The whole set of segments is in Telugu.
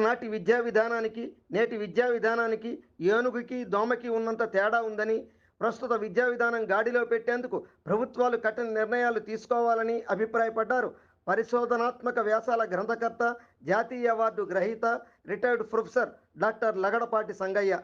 ఒకనాటి విద్యా విధానానికి నేటి విద్యా విధానానికి ఏనుగుకి దోమకి ఉన్నంత తేడా ఉందని, ప్రస్తుత విద్యా విధానం గాడిలో పెట్టేందుకు ప్రభుత్వాలు కఠిన నిర్ణయాలు తీసుకోవాలని అభిప్రాయపడ్డారు పరిశోధనాత్మక వ్యాసాల గ్రంథకర్త, జాతీయ అవార్డు గ్రహీత, retired professor doctor Lagadapati Sangaiah.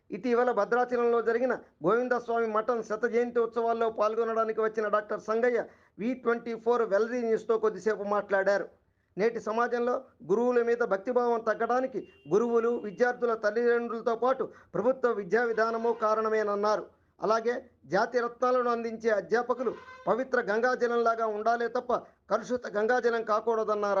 ఇటీవల భద్రాచలంలో జరిగిన గోవిందస్వామి మఠం శత జయంతి ఉత్సవాల్లో పాల్గొనడానికి వచ్చిన డాక్టర్ సంగయ్య V24 వెల్రీ న్యూస్తో కొద్దిసేపు మాట్లాడారు. నేటి సమాజంలో గురువుల మీద భక్తిభావం తగ్గడానికి గురువులు, విద్యార్థుల తల్లిదండ్రులతో పాటు ప్రభుత్వ విద్యా విధానము కారణమేనన్నారు. అలాగే జాతి రత్నాలను అందించే అధ్యాపకులు పవిత్ర గంగాజలంలాగా ఉండాలే తప్ప కలుషిత గంగాజలం కాకూడదన్నారు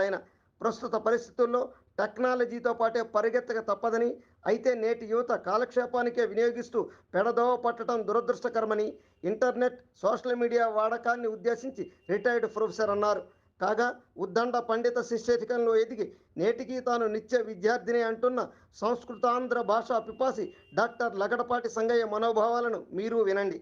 ఆయన. ప్రస్తుత పరిస్థితుల్లో టెక్నాలజీతో పాటే పరిగెత్తక తప్పదని, అయితే నేటి యువత కాలక్షేపానికే వినియోగిస్తూ పెడదోవ పట్టడం దురదృష్టకరమని ఇంటర్నెట్, సోషల్ మీడియా వాడకాన్ని ఉద్దేశించి రిటైర్డ్ ప్రొఫెసర్ అన్నారు. కాగా ఉద్దండ పండిత శిష్యతికంలో ఎదిగి నేటికి తాను నిత్య విద్యార్థిని అంటున్న సంస్కృతాంధ్ర భాషా పిపాసి డాక్టర్ లగడపాటి సంగయ్య మనోభావాలను మీరు వినండి.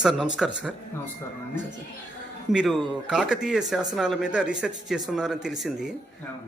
సార్ నమస్కారం. సార్ నమస్కారం అండి. మీరు కాకతీయ శాసనాల మీద రీసెర్చ్ చేస్తున్నారని తెలిసింది.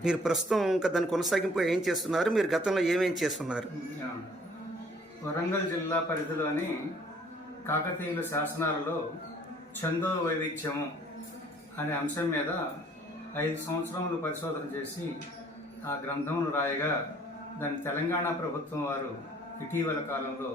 మీరు ప్రస్తుతం ఇంకా దాని కొనసాగింపు ఏం చేస్తున్నారు? మీరు గతంలో ఏమేం చేస్తున్నారు? వరంగల్ జిల్లా పరిధిలోని కాకతీయుల శాసనాలలో ఛందో వైవిధ్యము అనే అంశం మీద 5 సంవత్సరములు పరిశోధన చేసి ఆ గ్రంథమును రాయగా దాన్ని తెలంగాణ ప్రభుత్వం వారు ఇటీవల కాలంలో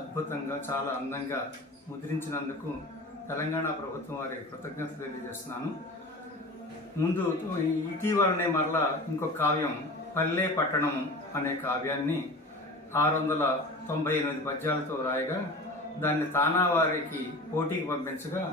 అద్భుతంగా చాలా అందంగా ముద్రించినందుకు తెలంగాణ ప్రభుత్వం వారికి కృతజ్ఞతలు తెలియజేస్తున్నాను. ముందు ఇటీవలనే మరలా ఇంకొక కావ్యం పల్లె పట్టణం అనే కావ్యాన్ని 698 పద్యాలతో రాయగా దాన్ని తానా వారికి పోటీకి పంపించగా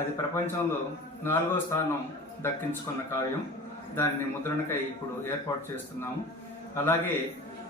అది ప్రపంచంలో 4వ స్థానం దక్కించుకున్న కావ్యం. దాన్ని ముద్రణకై ఇప్పుడు ఏర్పాటు చేస్తున్నాము. అలాగే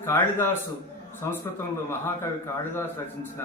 కాళిదాసు, సంస్కృతంలో మహాకవి కాళిదాసు రచించిన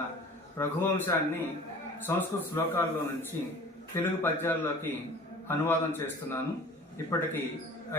రఘువంశాన్ని సంస్కృత శ్లోకాల్లో నుంచి తెలుగు పద్యాల్లోకి అనువాదం చేస్తున్నాను. ఇప్పటికి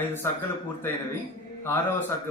5 సర్గలు పూర్తయినవి. 6వ సర్గ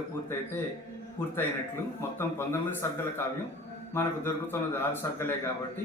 పూర్తయినట్లు. మొత్తం 19 సర్గల కావ్యం మనకు దొరుకుతున్నది 6 సర్గలే కాబట్టి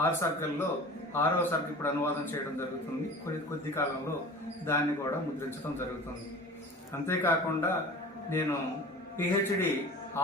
6 సర్గల్లో 6వ సర్గ ఇప్పుడు అనువాదం చేయడం జరుగుతుంది. కొద్ది కాలంలో దాన్ని కూడా ముద్రించడం జరుగుతుంది. అంతేకాకుండా నేను PhD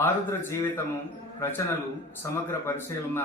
ఆరుద్ర జీవితము, రచనలు, సమగ్ర పరిశీలన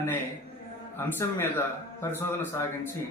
అనే అంశం మీద పరిశోధన సాగించి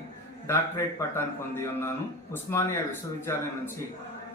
డాక్టరేట్ పట్టాను పొంది ఉన్నాను. ఉస్మానియా విశ్వవిద్యాలయం నుంచి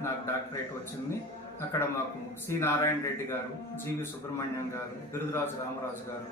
నాకు డాక్టరేట్ వచ్చింది. అక్కడ మాకు సి నారాయణ రెడ్డి గారు, జీవి సుబ్రహ్మణ్యం గారు, బిరుదురాజు రామరాజు గారు,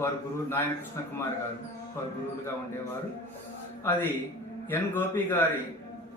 వారు గురువు, నాయన కృష్ణకుమార్ గారు వారు గురువులుగా ఉండేవారు. అది ఎన్ గోపి గారి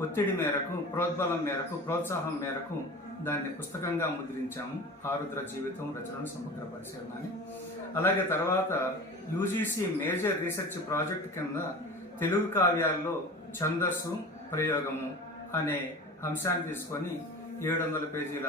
ఒత్తిడి మేరకు, ప్రోద్బలం మేరకు, ప్రోత్సాహం మేరకు దాన్ని పుస్తకంగా ముద్రించాము. ఆరుద్ర జీవితం, రచనలు, సమగ్ర పరిశీలన అని. అలాగే తర్వాత UGC మేజర్ రీసెర్చ్ ప్రాజెక్ట్ కింద తెలుగు కావ్యాల్లో ఛందస్సు, ప్రయోగము అనే అంశాన్ని తీసుకొని 700 పేజీల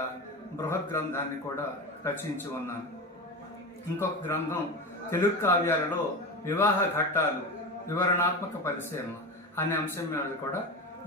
బృహత్ గ్రంథాన్ని కూడా రచించి ఉన్నాను. ఇంకొక గ్రంథం తెలుగు కావ్యాలలో వివాహ ఘట్టాలు, వివరణాత్మక పరిశీలన అనే అంశం మీద కూడా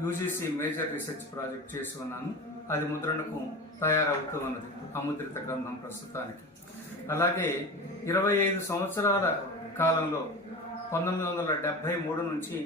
UGC మేజర్ రీసెర్చ్ ప్రాజెక్ట్ చేసి ఉన్నాను. అది ముద్రణకు తయారవుతూ ఉన్నది, అముద్రిత గ్రంథం ప్రస్తుతానికి. అలాగే 25 సంవత్సరాల కాలంలో 1973 నుంచి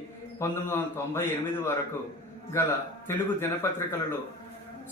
1998 వరకు గల తెలుగు దినపత్రికలలో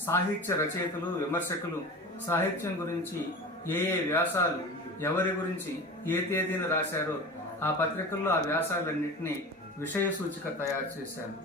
సాహిత్య రచయితలు, విమర్శకులు సాహిత్యం గురించి ఏ వ్యాసాలు ఎవరి గురించి ఏ తేదీన రాశారో ఆ పత్రికల్లో ఆ వ్యాసాలన్నింటినీ విషయ సూచిక తయారు చేశాను.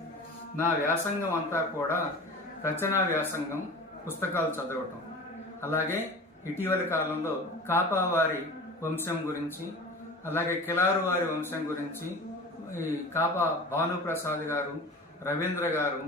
నా వ్యాసంగం అంతా కూడా రచనా వ్యాసంగం, పుస్తకాలు చదవటం. అలాగే ఇటీవల కాలంలో కాపావారి వంశం గురించి, అలాగే కిలారు వారి వంశం గురించి, ఈ కాపా భానుప్రసాద్ గారు, రవీంద్ర గారు,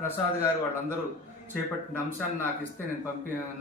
ప్రసాద్ గారు వాళ్ళందరూ చేపట్టిన అంశాన్ని నాకు ఇస్తే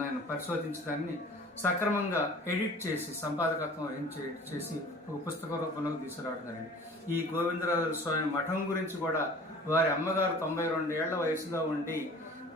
నేను పరిశోధించడాన్ని సక్రమంగా ఎడిట్ చేసి, సంపాదకత్వం ఎడిట్ చేసి ఒక పుస్తక రూపంలోకి తీసుకురావడం జరిగింది. ఈ గోవిందరాజు స్వామి మఠం గురించి కూడా వారి అమ్మగారు 92 ఏళ్ల వయసులో ఉండి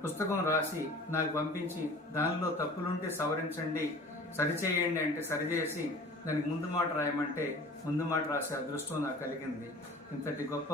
పుస్తకం రాసి నాకు పంపించి దానిలో తప్పులుంటే సవరించండి, సరిచేయండి అంటే సరిచేసి దానికి ముందు మాట రాయమంటే ముందు మాట రాసే అదృష్టం నాకు కలిగింది. ఇంతటి గొప్ప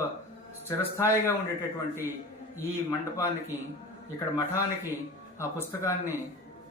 చిరస్థాయిగా ఉండేటటువంటి ఈ మండపానికి, ఇక్కడ మఠానికి ఆ పుస్తకాన్ని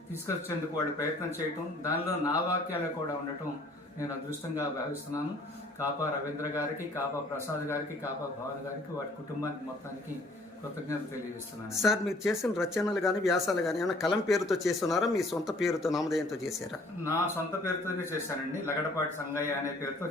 తీసుకొచ్చేందుకు వాళ్ళు ప్రయత్నం చేయటం, దానిలో నా వాక్యాలు కూడా ఉండటం నేను అదృష్టంగా భావిస్తున్నాను. కాపా రవీంద్ర గారికి, కాపా ప్రసాద్ గారికి, కాపా భావన్ గారికి, వారి కుటుంబానికి మొత్తానికి కృతజ్ఞతలు తెలియజేస్తున్నాను. సార్, మీరు చేసిన రచనలు కానీ వ్యాసాలు కానీ ఏమైనా కలం పేరుతో చేస్తున్నారా, మీ సొంత పేరుతో నామధేయంతో చేశారా? నా సొంత పేరుతోనే చేశానండి. లగడపాటి సంగయ్య అనే పేరుతో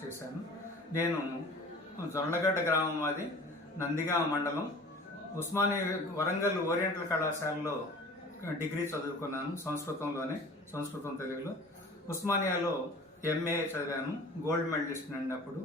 చేశాను. నేను జొన్నగడ్డ గ్రామం, అది నందిగామ మండలం, ఉస్మానియా వరంగల్ ఓరియంటల్ కళాశాలలో డిగ్రీ చదువుకున్నాను. సంస్కృతం తెలుగులో. ఉస్మానియాలో ఎంఏ చదివాను. గోల్డ్ మెడలిస్ట్ అండి. అప్పుడు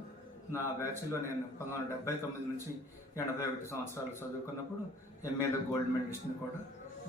నా బ్యాచ్లో నేను 1979 నుంచి 81 సంవత్సరాలు చదువుకున్నప్పుడు ఎంఏలో గోల్డ్ మెడలిస్ట్ని కూడా.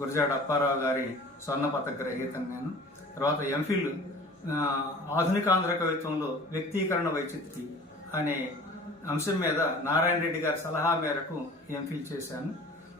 గురజాడ అప్పారావు గారి స్వర్ణ పథక గ్రహీతను నేను. తర్వాత ఎంఫిల్ ఆధునిక ఆంధ్ర కవిత్వంలో వ్యక్తీకరణ వైచిత్రి అనే అంశం మీద నారాయణ రెడ్డి గారి సలహా మేరకు ఎంఫిల్ చేశాను.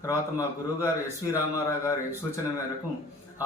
తర్వాత మా గురువు గారు ఎస్వి రామారావు గారి సూచన మేరకు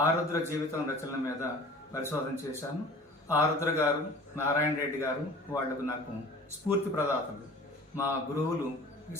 ఆరుద్ర జీవితం రచనల మీద పరిశోధన చేశాను. ఆరుద్ర గారు, నారాయణ రెడ్డి గారు వాళ్లకు నాకు స్ఫూర్తి ప్రదాతలు. మా గురువులు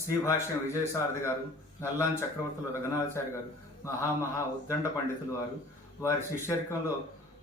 శ్రీభాష్యం విజయసారథి గారు, నల్లాన్ చక్రవర్తులు రఘునాథాచార్య గారు మహా ఉద్దండ పండితులు. వారి శిష్యరికంలో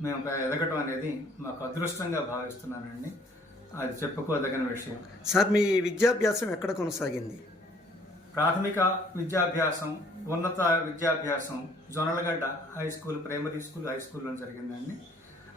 మేము ఎదగటం అనేది మాకు అదృష్టంగా భావిస్తున్నానండి. అది చెప్పుకోదగిన విషయం. సార్, మీ విద్యాభ్యాసం ఎక్కడ కొనసాగింది? ప్రాథమిక విద్యాభ్యాసం, ఉన్నత విద్యాభ్యాసం Jonnalagadda high school, primary school, high స్కూల్లో జరిగిందండి.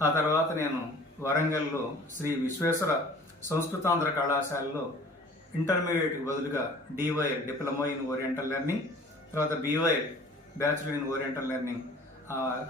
ఆ తర్వాత నేను వరంగల్లో శ్రీ విశ్వేశ్వర సంస్కృతాంధ్ర కళాశాలలో ఇంటర్మీడియట్కి బదులుగా డివైఎల్, డిప్లొమా ఇన్ ఓరియంటల్ లెర్నింగ్, తర్వాత బివైఎల్, బ్యాచులర్ ఇన్ ఓరియంటల్ లెర్నింగ్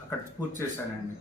అక్కడ పూర్తి చేశానండి.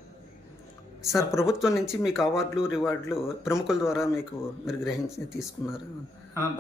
సార్, ప్రభుత్వం నుంచి మీకు అవార్డులు, రివార్డులు ప్రముఖుల ద్వారా మీరు గ్రహించి తీసుకున్నారు?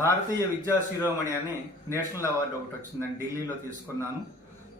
భారతీయ విద్యా శిరోమణి అని నేషనల్ అవార్డు ఒకటి వచ్చిందండి, ఢిల్లీలో తీసుకున్నాను.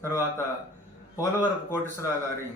తర్వాత పోలవరపు కోటేశ్వరరావు గారి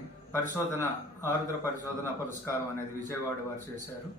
ఆరుద్ర పరిశోధన పురస్కారం అనేది విజయవాడ వారు చేశారు.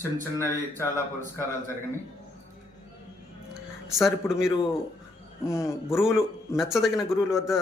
చిన్నవి చాలా పురస్కారాలు జరిగినాయి. సార్, ఇప్పుడు మీరు గురువులు, మెచ్చదగిన గురువుల వద్ద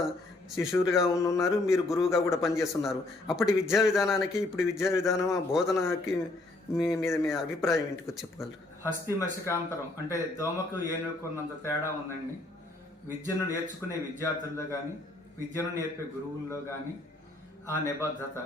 శిష్యులుగా ఉన్నారు, మీరు గురువుగా కూడా పనిచేస్తున్నారు. అప్పటి విద్యా విధానానికి ఇప్పుడు విద్యా విధానం, బోధనకి మీ అభిప్రాయం ఏంటికో చెప్పగలరు? హస్తి మసికాంతరం అంటే దోమకు ఏనుకున్నంత తేడా ఉందండి. విద్యను నేర్చుకునే విద్యార్థుల్లో కానీ, విద్యను నేర్పే గురువుల్లో కానీ ఆ నిబద్ధత,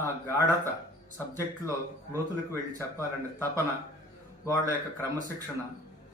ఆ గాఢత, సబ్జెక్టులో లోతులకు వెళ్ళి చెప్పాలనే తపన, వాళ్ళ యొక్క క్రమశిక్షణ,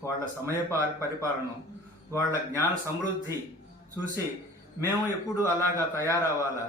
వాళ్ళ సమయ పరిపాలన, వాళ్ళ జ్ఞాన సమృద్ధి చూసి మేము ఎప్పుడు అలాగా తయారవ్వాలా.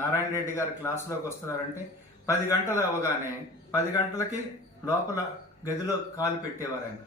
నారాయణ రెడ్డి గారు క్లాసులోకి వస్తున్నారంటే 10 గంటలు అవగానే 10 గంటలకి లోపల గదిలో కాలు పెట్టేవారు ఆయన.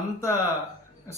అంత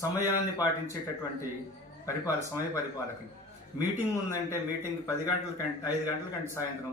సమయాన్ని పాటించేటటువంటి సమయ పరిపాలకులు. మీటింగ్ ఉందంటే మీటింగ్ 10 గంటలకంటే 5 గంటలకంటే సాయంత్రం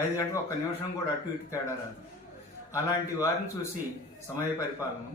5 గంటలకు 1 నిమిషం కూడా అటు ఇటు తేడా రాదు. అలాంటి వారిని చూసి సమయ పరిపాలన.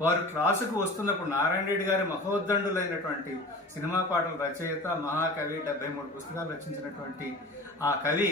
వారు క్లాసుకు వస్తున్నప్పుడు నారాయణ రెడ్డి గారి మహోద్దండులైనటువంటి సినిమా పాటల రచయిత, మహాకవి, 73 పుస్తకాలు రచించినటువంటి ఆ కవి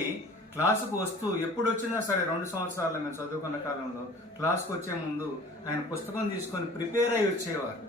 క్లాసుకు వస్తూ ఎప్పుడు వచ్చినా సరే 2 సంవత్సరాలు మేము చదువుకున్న కాలంలో క్లాసుకు వచ్చే ముందు ఆయన పుస్తకం తీసుకొని ప్రిపేర్ అయి వచ్చేవారు.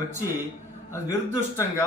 వచ్చి నిర్దిష్టంగా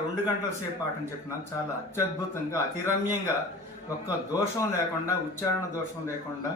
2 గంటల సేపు పాఠం చెప్పినా చాలా అత్యద్భుతంగా, అతిరమ్యంగా, ఒక్క దోషం లేకుండా, ఉచ్చారణ దోషం లేకుండా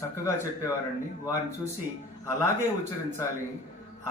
చక్కగా చెప్పేవారండి. వారిని చూసి అలాగే ఉచ్చరించాలి,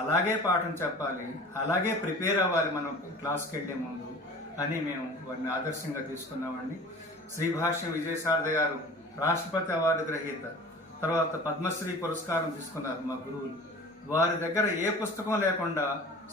అలాగే పాఠం చెప్పాలి, అలాగే ప్రిపేర్ అవ్వాలి మనం క్లాస్కి వెళ్లే ముందు అని మేము వారిని ఆదర్శంగా తీసుకున్నామండి. శ్రీభాష్యం విజయసారథి గారు రాష్ట్రపతి అవార్డు గ్రహీత, తర్వాత పద్మశ్రీ పురస్కారం తీసుకున్నారు మా గురువులు. వారి దగ్గర ఏ పుస్తకం లేకుండా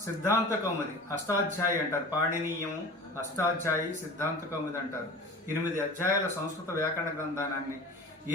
సిద్ధాంత కౌముది, అష్టాధ్యాయి అంటారు, పాణినీయం అష్టాధ్యాయి సిద్ధాంత కౌముది అంటారు, 8 అధ్యాయాల సంస్కృత వ్యాకరణ గ్రంథాన్ని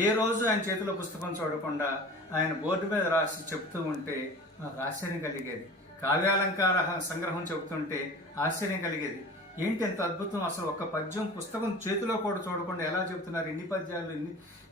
ఏ రోజు ఆయన చేతిలో పుస్తకం చూడకుండా ఆయన బోర్డు మీద రాసి చెప్తూ ఉంటే నాకు ఆశ్చర్యం కలిగేది. కావ్యాలంకార సంగ్రహం చెబుతుంటే ఆశ్చర్యం కలిగేది. ఏంటి ఎంత అద్భుతం, అసలు ఒక్క పద్యం పుస్తకం చేతిలో కూడా చూడకుండా ఎలా చెప్తున్నారు, ఇన్ని పద్యాలు,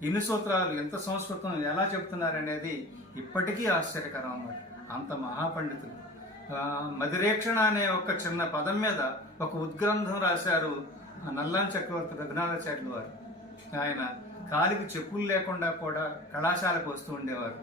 ఇన్ని సూత్రాలు, ఎంత సంస్కృతం ఎలా చెప్తున్నారు అనేది ఇప్పటికీ ఆశ్చర్యకరం అన్నమాట. అంత మహాపండితులు. మదిరేక్షణ అనే ఒక చిన్న పదం మీద ఒక ఉద్గ్రంథం రాశారు నల్లాన్ చక్రవర్తి రఘునాథాచార్యులు వారు. ఆయన కాలికి చెప్పులు లేకుండా కూడా కళాశాలకు వస్తూ ఉండేవారు.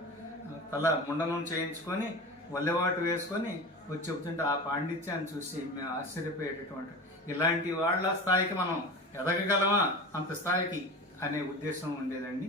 తల ముండనం చేయించుకొని వల్లెవాటు వేసుకొని వచ్చి చెప్తుంటే ఆ పాండిత్యాన్ని చూసి మేము ఆశ్చర్యపోయేటటువంటి, ఇలాంటి వాళ్ళ స్థాయికి మనం ఎదగగలమా అంత స్థాయికి అనే ఉద్దేశం ఉండేదండి.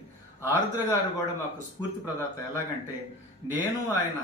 ఆరుద్ర గారు కూడా మాకు స్ఫూర్తి ప్రదాత. ఎలాగంటే నేను ఆయన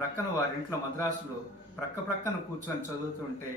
ప్రక్కన వారి ఇంట్లో మద్రాసులో ప్రక్కన కూర్చొని చదువుతుంటే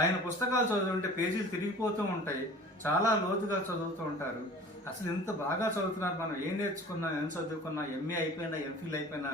ఆయన పుస్తకాలు చదువుతుంటే పేజీలు తిరిగిపోతూ ఉంటాయి, చాలా లోతుగా చదువుతూ ఉంటారు. అసలు ఎంత బాగా చదువుతున్నారు, మనం ఏం నేర్చుకున్నాం, ఏం చదువుకున్నాం, ఎంఏ అయిపోయినా ఎంఫిల్ అయిపోయినా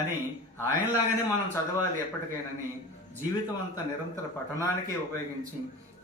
అని ఆయనలాగానే మనం చదవాలి ఎప్పటికైనాని జీవితం అంతా నిరంతర పఠనానికే ఉపయోగించి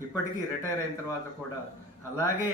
ఇప్పటికీ రిటైర్ అయిన తర్వాత కూడా అలాగే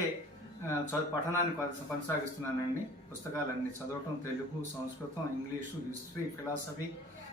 పఠనాన్ని కొనసాగిస్తున్నానండి. పుస్తకాలన్నీ చదవటం, తెలుగు, సంస్కృతం, ఇంగ్లీషు, హిస్టరీ, ఫిలాసఫీ,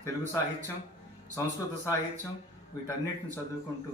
తెలుగు సాహిత్యం, సంస్కృత సాహిత్యం, వీటన్నిటిని చదువుకుంటూ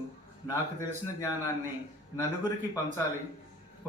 నాకు తెలిసిన జ్ఞానాన్ని నలుగురికి పంచాలి,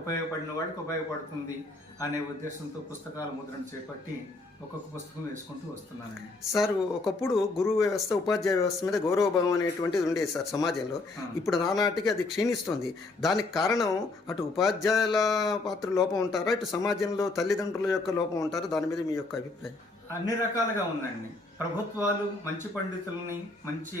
ఉపయోగపడిన వాడికి ఉపయోగపడుతుంది అనే ఉద్దేశంతో పుస్తకాల ముద్రణ చేపట్టి ఒక్కొక్క పుస్తకం వేసుకుంటూ వస్తున్నానండి. సార్, ఒకప్పుడు గురువు వ్యవస్థ, ఉపాధ్యాయ వ్యవస్థ మీద గౌరవభావం అనేటువంటిది ఉండేది సార్ సమాజంలో. ఇప్పుడు నానాటికి అది క్షీణిస్తుంది. దానికి కారణం అటు ఉపాధ్యాయుల పాత్ర లోపం ఉంటారా, ఇటు సమాజంలో తల్లిదండ్రుల యొక్క లోపం ఉంటారా? దాని మీద మీ యొక్క అభిప్రాయం? అన్ని రకాలుగా ఉందండి. ప్రభుత్వాలు మంచి పండితుల్ని, మంచి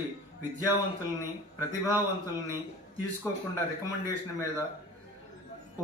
విద్యావంతుల్ని, ప్రతిభావంతుల్ని తీసుకోకుండా రికమెండేషన్ మీద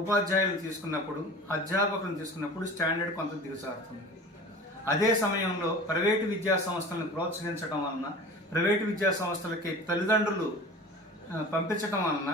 ఉపాధ్యాయులు తీసుకున్నప్పుడు, అధ్యాపకులను తీసుకున్నప్పుడు స్టాండర్డ్ కొంత దిగజారుతుంది. అదే సమయంలో ప్రైవేటు విద్యా సంస్థలను ప్రోత్సహించడం వలన, ప్రైవేటు విద్యా సంస్థలకి తల్లిదండ్రులు పంపించడం వలన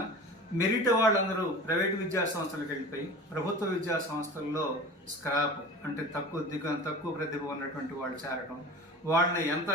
మెరిట్ వాళ్ళందరూ ప్రైవేటు విద్యా సంస్థలకు వెళ్ళిపోయి ప్రభుత్వ విద్యా సంస్థల్లో స్క్రాప్ అంటే తక్కువ ప్రతిభ ఉన్నటువంటి వాళ్ళు చేరటం, వాళ్ళని ఎంత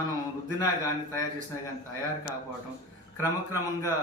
మనం రుద్దినా కానీ తయారు చేసినా కానీ తయారు కాకపోవటం, క్రమక్రమంగా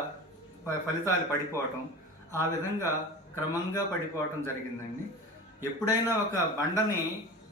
ఫలితాలు పడిపోవటం, ఆ విధంగా క్రమంగా పడిపోవటం జరిగిందండి. ఎప్పుడైనా ఒక బండని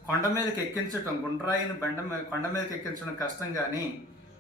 కొండ మీదకి ఎక్కించటం, గుండ్రాయిని కొండ మీదకి ఎక్కించడం కష్టం, కానీ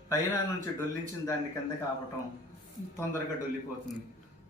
పైన నుంచి డొల్లించిన దాన్ని కిందకి ఆపటం తొందరగా డొల్లిపోతుంది.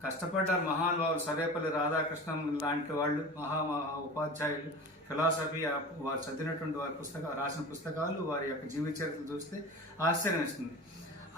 కష్టపడ్డారు మహానుభావులు, సర్వేపల్లి రాధాకృష్ణన్ లాంటి వాళ్ళు, మహా ఉపాధ్యాయులు, ఫిలాసఫీ, వారు చదివినటువంటి వారి రాసిన పుస్తకాలు, వారి యొక్క జీవిత చరిత్రలు చూస్తే ఆశ్చర్యం వేస్తుంది.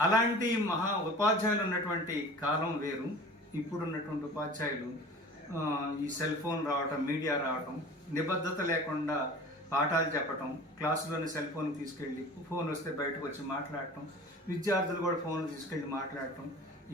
అలాంటి మహా ఉపాధ్యాయులు ఉన్నటువంటి కాలం వేరు. ఇప్పుడున్నటువంటి ఉపాధ్యాయులు ఈ సెల్ ఫోన్ రావటం, మీడియా రావటం, నిబద్ధత లేకుండా పాఠాలు చెప్పటం, క్లాసులోని సెల్ ఫోన్ తీసుకెళ్ళి, ఫోన్ వస్తే బయటకు వచ్చి మాట్లాడటం, విద్యార్థులు కూడా ఫోన్ తీసుకెళ్ళి మాట్లాడటం,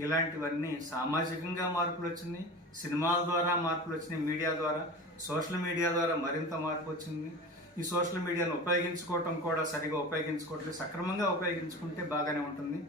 ఇలాంటివన్నీ సామాజికంగా మార్పులు వచ్చినాయి, సినిమాల ద్వారా మార్పులు వచ్చినాయి, మీడియా ద్వారా, సోషల్ మీడియా ద్వారా మరింత మార్పు వచ్చింది. ఈ సోషల్ మీడియాను ఉపయోగించుకోవటం కూడా సరిగా ఉపయోగించుకోవట్లేదు. సక్రమంగా ఉపయోగించుకుంటే బాగానే ఉంటుంది.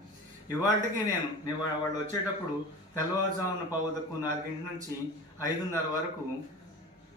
ఇవాళకి నేను వాళ్ళు వచ్చేటప్పుడు తెల్లవారుజామున 4:30 నుంచి 5:30 వరకు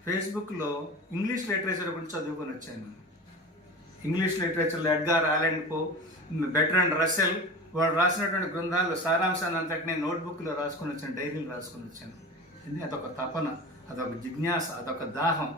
ఫేస్బుక్లో ఇంగ్లీష్ లిటరేచర్ గురించి చదువుకొని వచ్చాను. ఇంగ్లీష్ లిటరేచర్లో ఎడ్గార్ ఆలన్ పో, బెర్ట్రాండ్ రస్సెల్ వాళ్ళు రాసినటువంటి గ్రంథాలు సారాంశాన్ని అంతటి నేను నోట్బుక్లో రాసుకొని వచ్చాను, డైరీలు రాసుకొని వచ్చాను. అదొక తపన, అదొక జిజ్ఞాస, అదొక దాహం,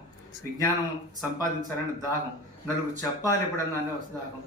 విజ్ఞానం సంపాదించాలని దాహం, నలుగురు చెప్పాలి ఎప్పుడన్నా అనే దాహం.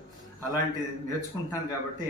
అలాంటిది నేర్చుకుంటున్నాను కాబట్టి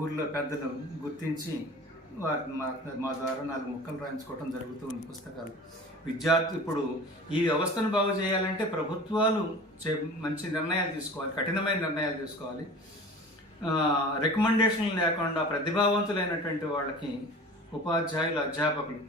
ఊర్లో పెద్దలు గుర్తించి మా ద్వారా 4 ముక్కలు రాయించుకోవడం జరుగుతూ ఉంది పుస్తకాలు. విద్యార్థులు ఇప్పుడు ఈ వ్యవస్థను బాగు చేయాలంటే ప్రభుత్వాలు మంచి నిర్ణయాలు తీసుకోవాలి, కఠినమైన నిర్ణయాలు తీసుకోవాలి. రికమెండేషన్లు లేకుండా ప్రతిభావంతులైనటువంటి వాళ్ళకి ఉపాధ్యాయులు, అధ్యాపకులు,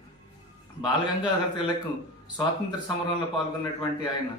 బాలగంగాధర్ తిలక్ స్వాతంత్ర సమరంలో పాల్గొన్నటువంటి ఆయన,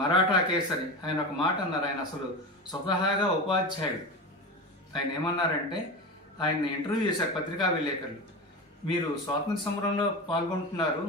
మరాఠా కేసరి, ఆయన ఒక మాట అన్నారు. ఆయన అసలు స్వతహాగా ఉపాధ్యాయుడు. ఆయన ఏమన్నారంటే, ఆయన ఇంటర్వ్యూ చేశారు పత్రికా విలేకరులు, మీరు స్వాతంత్ర సమరంలో పాల్గొంటున్నారు,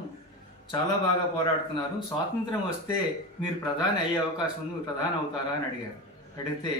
చాలా బాగా పోరాడుతున్నారు, స్వాతంత్రం వస్తే మీరు ప్రధాని అయ్యే అవకాశం ఉంది, మీరు ప్రధాని అవుతారా అని అడిగారు. అడిగితే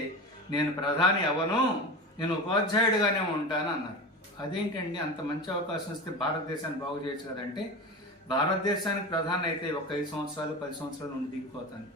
నేను ప్రధాని అవ్వను, నేను ఉపాధ్యాయుడిగానే ఉంటాను అన్నారు. అదేంటండి, అంత మంచి అవకాశం వస్తే భారతదేశాన్ని బాగు చేయొచ్చు కదంటే, భారతదేశానికి ప్రధాని అయితే ఒక 5 సంవత్సరాలు 10 సంవత్సరాల నుండి దిగిపోతాను.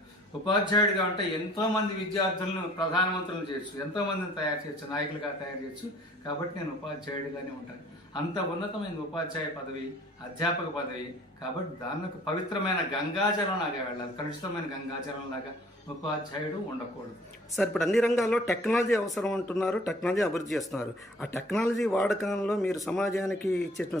ఉపాధ్యాయుడిగా ఉంటే ఎంతోమంది విద్యార్థులను ప్రధానమంత్రులను చేయొచ్చు, ఎంతోమందిని తయారు చేయొచ్చు, నాయకులుగా తయారు చేయొచ్చు. కాబట్టి నేను ఉపాధ్యాయుడిగానే ఉంటాను. అంత ఉన్నతమైన ఉపాధ్యాయ పదవి, అధ్యాపక పదవి. కాబట్టి దానికి పవిత్రమైన గంగాజలం లాగా వెళ్ళాలి, కలుషితమైన గంగాజలం లాగా ఉపాధ్యాయుడు ఉండకూడదు. సార్, ఇప్పుడు అన్ని రంగాల్లో టెక్నాలజీ అవసరం అంటున్నారు, టెక్నాలజీ అభివృద్ధి చేస్తున్నారు. ఆ టెక్నాలజీ వాడకంలో మీరు సమాజానికి ఇచ్చిన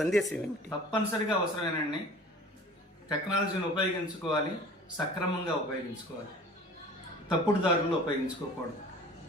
సందేశం ఏమిటి? తప్పనిసరిగా అవసరమేనండి. టెక్నాలజీని ఉపయోగించుకోవాలి, సక్రమంగా ఉపయోగించుకోవాలి, తప్పుడు దారుల్లో ఉపయోగించుకోకూడదు.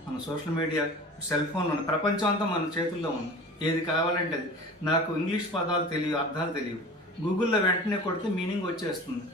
మన సోషల్ మీడియా, సెల్ ఫోన్లో ప్రపంచం అంతా మన చేతుల్లో ఉంది. ఏది కావాలంటే అది. నాకు ఇంగ్లీష్ పదాలు తెలియవు, అర్థాలు తెలియవు, గూగుల్లో వెంటనే కొడితే మీనింగ్ వచ్చేస్తుంది.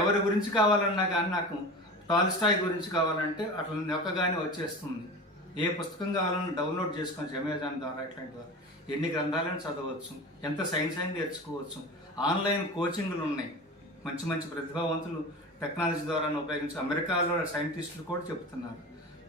ఎవరి గురించి కావాలన్నా కానీ, నాకు టాల్స్టాయ్ గురించి కావాలంటే అట్లా నొక్కగానే వచ్చేస్తుంది. ఏ పుస్తకం కావాలన్నా డౌన్లోడ్ చేసుకోవచ్చు అమెజాన్ ద్వారా, ఇట్లాంటి ద్వారా. ఎన్ని గ్రంథాలను చదవచ్చు, ఎంత సైన్స్ అయినా నేర్చుకోవచ్చు. ఆన్లైన్ కోచింగ్లు ఉన్నాయి, మంచి మంచి ప్రతిభావంతులు టెక్నాలజీ ద్వారా ఉపయోగించి అమెరికాలో సైంటిస్టులు కూడా చెబుతున్నారు,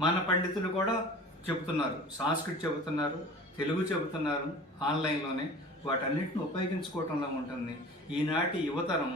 మన పండితులు కూడా చెబుతున్నారు, సంస్కృతి చెబుతున్నారు, తెలుగు చెబుతున్నారు ఆన్లైన్లోనే. వాటన్నిటిని ఉపయోగించుకోవటంలో ఉంటుంది. ఈనాటి యువతరం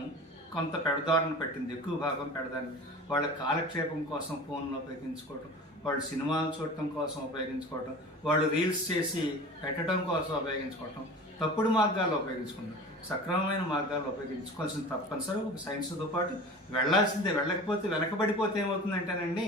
కొంత పెడదారిని పెట్టింది. ఎక్కువ భాగం పెడదారిని. వాళ్ళ కాలక్షేపం కోసం ఫోన్లు ఉపయోగించుకోవటం, వాళ్ళు సినిమాలు చూడటం కోసం ఉపయోగించుకోవటం, వాళ్ళు రీల్స్ చేసి పెట్టడం కోసం ఉపయోగించుకోవటం, తప్పుడు మార్గాల్లో ఉపయోగించుకుంటారు. సక్రమమైన మార్గాల్లో ఉపయోగించుకోవాల్సిన తప్పనిసరి ఒక సైన్స్తో పాటు వెళ్లాల్సిందే. వెళ్ళకపోతే వెనకబడిపోతే ఏమవుతుందంటేనండి,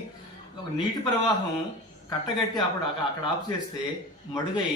ఒక నీటి ప్రవాహం కట్టగట్టి అక్కడ ఆఫ్ చేస్తే మడుగై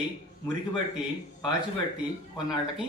మురికి బట్టి పాచిబట్టి కొన్నాళ్ళకి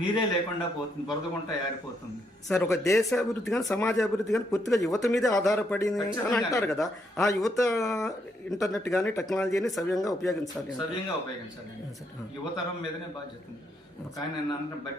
నీరే లేకుండా పోతుంది, బురదగుంట ఏరిపోతుంది. సార్, ఒక దేశ అభివృద్ధి కానీ సమాజ అభివృద్ధి కానీ పూర్తిగా యువత మీదే ఆధారపడింది అని అంటారు కదా. ఆ యువత ఇంటర్నెట్ కానీ టెక్నాలజీని సవ్యంగా ఉపయోగించాలి. యువతరం మీదనే బాధ్యత ఉంది. ఒక ఆయన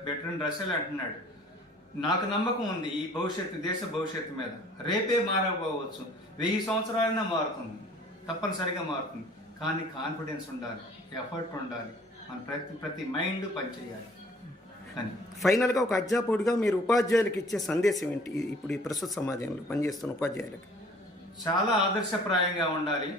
బెటరన్ రసెల్ అంటున్నాడు, నాకు నమ్మకం ఉంది ఈ భవిష్యత్తు, దేశ భవిష్యత్తు మీద. రేపే మారకపోవచ్చు, 1000 సంవత్సరాలైనా మారుతుంది, తప్పనిసరిగా మారుతుంది. కానీ కాన్ఫిడెన్స్ ఉండాలి, ఎఫర్ట్ ఉండాలి, మన ప్రతి మైండ్ పనిచేయాలి అని. ఫైనల్గా ఒక అధ్యాపకుడిగా మీరు ఉపాధ్యాయులకు ఇచ్చే సందేశం ఏంటి ఇప్పుడు ఈ ప్రస్తుత సమాజంలో పనిచేస్తున్న ఉపాధ్యాయులకు? చాలా ఆదర్శప్రాయంగా ఉండాలి.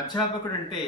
అధ్యాపకుడు అంటే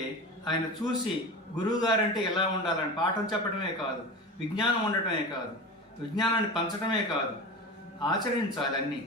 ఆయన చూసి గురువు గారంటే ఎలా ఉండాలని పాఠం చెప్పడమే కాదు, విజ్ఞానం ఉండటమే కాదు, విజ్ఞానాన్ని పంచడమే కాదు, ఆచరించాలి. అన్నీ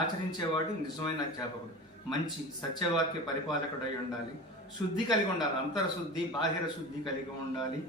ఆచరించేవాడు నిజమైన అధ్యాపకుడు. మంచి సత్యవాక్య పరిపాలకుడై ఉండాలి, శుద్ధి కలిగి ఉండాలి, అంతరశుద్ధి బాహిర శుద్ధి కలిగి ఉండాలి,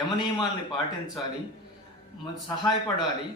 యమనియమాల్ని పాటించాలి, సహాయపడాలి,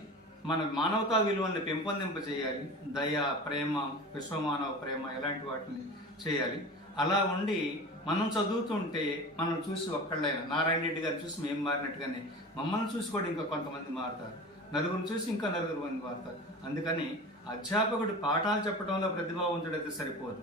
మన మానవతా విలువల్ని పెంపొందింపజేయాలి, దయ, ప్రేమ, విశ్వమానవ ప్రేమ ఇలాంటి వాటిని చేయాలి. అలా ఉండి మనం చదువుతుంటే మనం చూసి ఒక్కళ్ళైనా నారాయణ రెడ్డి గారు చూసి మేము మారినట్టుగానే మమ్మల్ని చూసి కూడా ఇంకా కొంతమంది మారుతారు, నలుగురిని చూసి ఇంకా నలుగురు మంది మారుతారు. అందుకని అధ్యాపకుడు పాఠాలు చెప్పడంలో ప్రతిభావంతుడైతే సరిపోదు,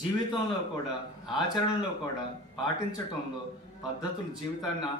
జీవితంలో కూడా ఆచరణలో కూడా పాటించటంలో పద్ధతులు, జీవితాన్ని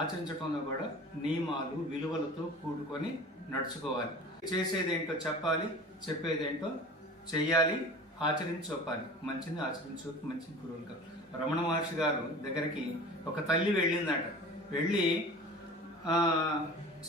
ఆచరించడంలో కూడా నియమాలు విలువలతో కూడుకొని నడుచుకోవాలి. చేసేదేంటో చెప్పాలి, చెప్పేదేంటో చెయ్యాలి, ఆచరించి చెప్పాలి. మంచిని ఆచరించు, మంచి గురువులుగా. రమణ మహర్షి గారు దగ్గరికి ఒక తల్లి వెళ్ళిందట. వెళ్ళి,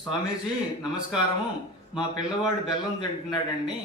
స్వామీజీ నమస్కారము, మా పిల్లవాడు బెల్లం తింటున్నాడండి,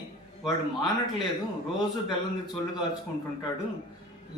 వాడు మానట్లేదు, రోజు బెల్లం చొల్లు కాల్చుకుంటుంటాడు,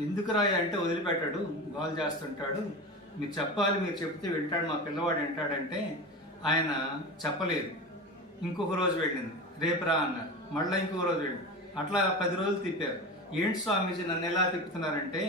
ఎందుకు రాయి అంటే వదిలిపెట్టాడు, గోల్ చేస్తుంటాడు, మీరు చెప్పాలి, మీరు చెప్తే వింటాడు, మా పిల్లవాడు వింటాడంటే ఆయన చెప్పలేదు. ఇంకొక రోజు వెళ్ళింది, రేపు రా అన్నారు. మళ్ళీ ఇంకొక రోజు వెళ్ళింది. అట్లా 10 రోజులు తిప్పారు. ఏంటి స్వామీజీ నన్ను ఎలా తిప్పుతున్నారంటే,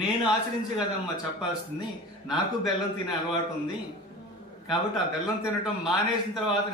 నేను ఆచరించి కదమ్మా చెప్పాల్సింది, నాకు బెల్లం తినే అలవాటు ఉంది కాబట్టి ఆ బెల్లం తినటం మానేసిన తర్వాత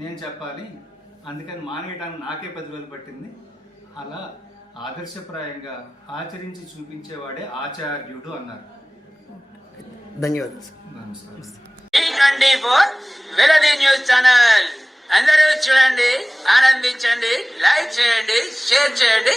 నేను చెప్పాలి, అందుకని మానేయడానికి నాకే 10 రోజులు పట్టింది. అలా ఆదర్శప్రాయంగా ఆచరించి చూపించేవాడే ఆచార్యుడు అన్నారు. ధన్యవాదాలు సార్. నమస్కారం. E24 వెలది న్యూస్ ఛానల్ అందరూ చూడండి, ఆనందించండి, లైక్ చేయండి, షేర్ చేయండి,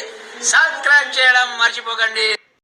సబ్స్క్రైబ్ చేయడం మర్చిపోకండి.